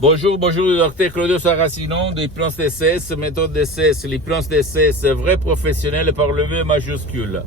Bonjour, docteur Claudio Saracino, l'hypnose DCS, méthode DCS, l'hypnose DCS, vrai professionnel par le V majuscule.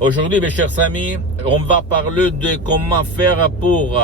Aujourd'hui, mes chers amis, on va parler de comment faire pour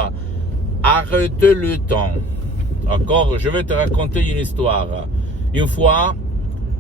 arrêter le temps. D'accord? Je vais te raconter une histoire. Une fois,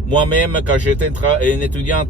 moi-même, quand j'étais un étudiant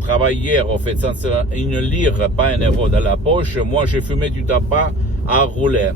travailleur, en fait, sans une lire, pas un euro dans la poche, moi, j'ai fumé du tabac à rouler,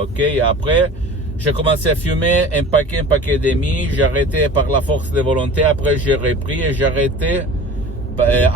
ok? Et après, j'ai commencé à fumer un paquet et demi, j'ai arrêté par la force de volonté, après j'ai repris et j'ai arrêté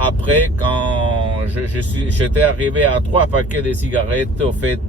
après quand j'étais arrivé à 3 paquets de cigarettes, au fait,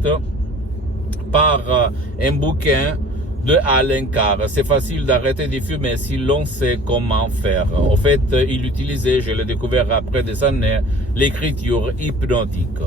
par un bouquin de Alain Carr. C'est facile d'arrêter de fumer si l'on sait comment faire. En fait, il utilisait, je l'ai découvert après des années, l'écriture hypnotique.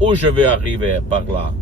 Où je vais arriver par là?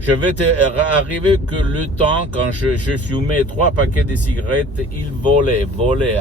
Je vais arriver que le temps, quand je fumais 3 paquets de cigarettes, il volait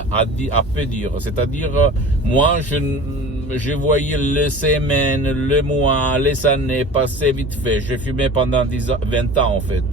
à peu dire. C'est-à-dire, moi, je voyais les semaines, les mois, les années passer vite fait. Je fumais pendant 20 ans, en fait.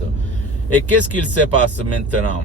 Et qu'est-ce qu'il se passe maintenant?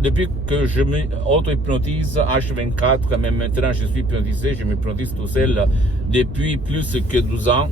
Depuis que je me auto-hypnotise H24, mais maintenant je suis hypnotisé, je m'hypnotise tout seul depuis plus que 12 ans,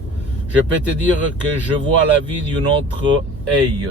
je peux te dire que je vois la vie de notre œil.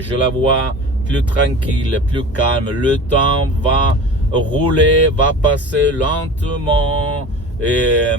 Je la vois plus tranquille, plus calme. Le temps va rouler, va passer lentement et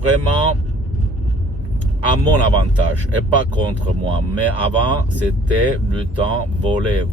vraiment à mon avantage et pas contre moi. Mais avant, c'était le temps volait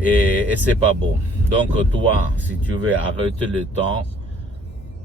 et c'est pas bon. Donc toi, si tu veux arrêter le temps,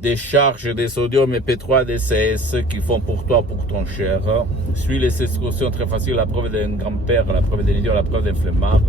décharge des sodium MP3 DCS qui font pour toi, pour ton cher. Suis les instructions très faciles, la preuve d'un grand-père, la preuve d'un idiot, la preuve d'un flemmard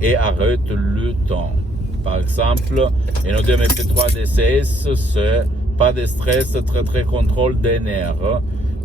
et arrête le temps. Par exemple, un sodium MP3 DCS, c'est pas de stress, très contrôle des nerfs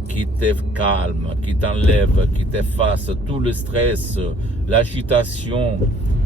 qui te calme, qui t'enlève, qui t'efface tout le stress, l'agitation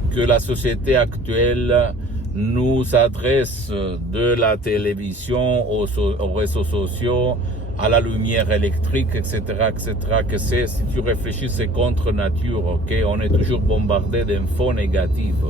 que la société actuelle nous adresse de la télévision aux réseaux sociaux, à la lumière électrique, etc., que c'est, si tu réfléchis, c'est contre nature, ok? On est toujours bombardé d'infos négatives.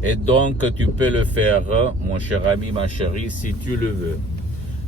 Et donc, tu peux le faire, mon cher ami, ma chérie, si tu le veux.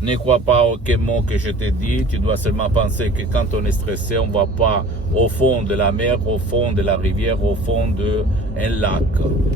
Ne crois pas aucun mot que je te dis, tu dois seulement penser que quand on est stressé, on ne va pas au fond de la mer, au fond de la rivière, au fond d'un lac.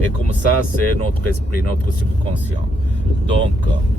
Et comme ça, c'est notre esprit, notre subconscient. Donc,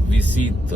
visite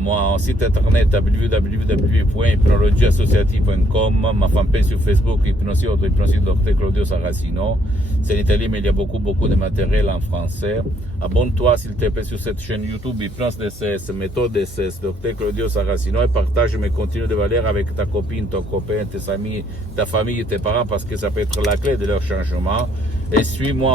mon site internet www.hypnologieassociative.com, ma fanpage sur Facebook, Hypnosie, Auto-Hypnosie, Dr Claudio Saracino. C'est en italien, mais il y a beaucoup de matériel en français. Abonne-toi, s'il te plaît, sur cette chaîne YouTube, Hypnose DCS, méthode DCS, Dr Claudio Saracino, et partage mes contenus de valeur avec ta copine, ton copain, tes amis, ta famille, tes parents, parce que ça peut être la clé de leur changement. Et suis-moi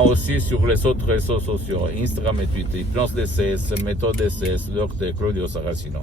aussi sur les autres réseaux sociaux, Instagram et Twitter, Hypnose DCS, méthode DCS, Dr Claudio Saracino.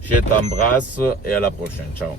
Je t'embrasse et à la prochaine. Ciao.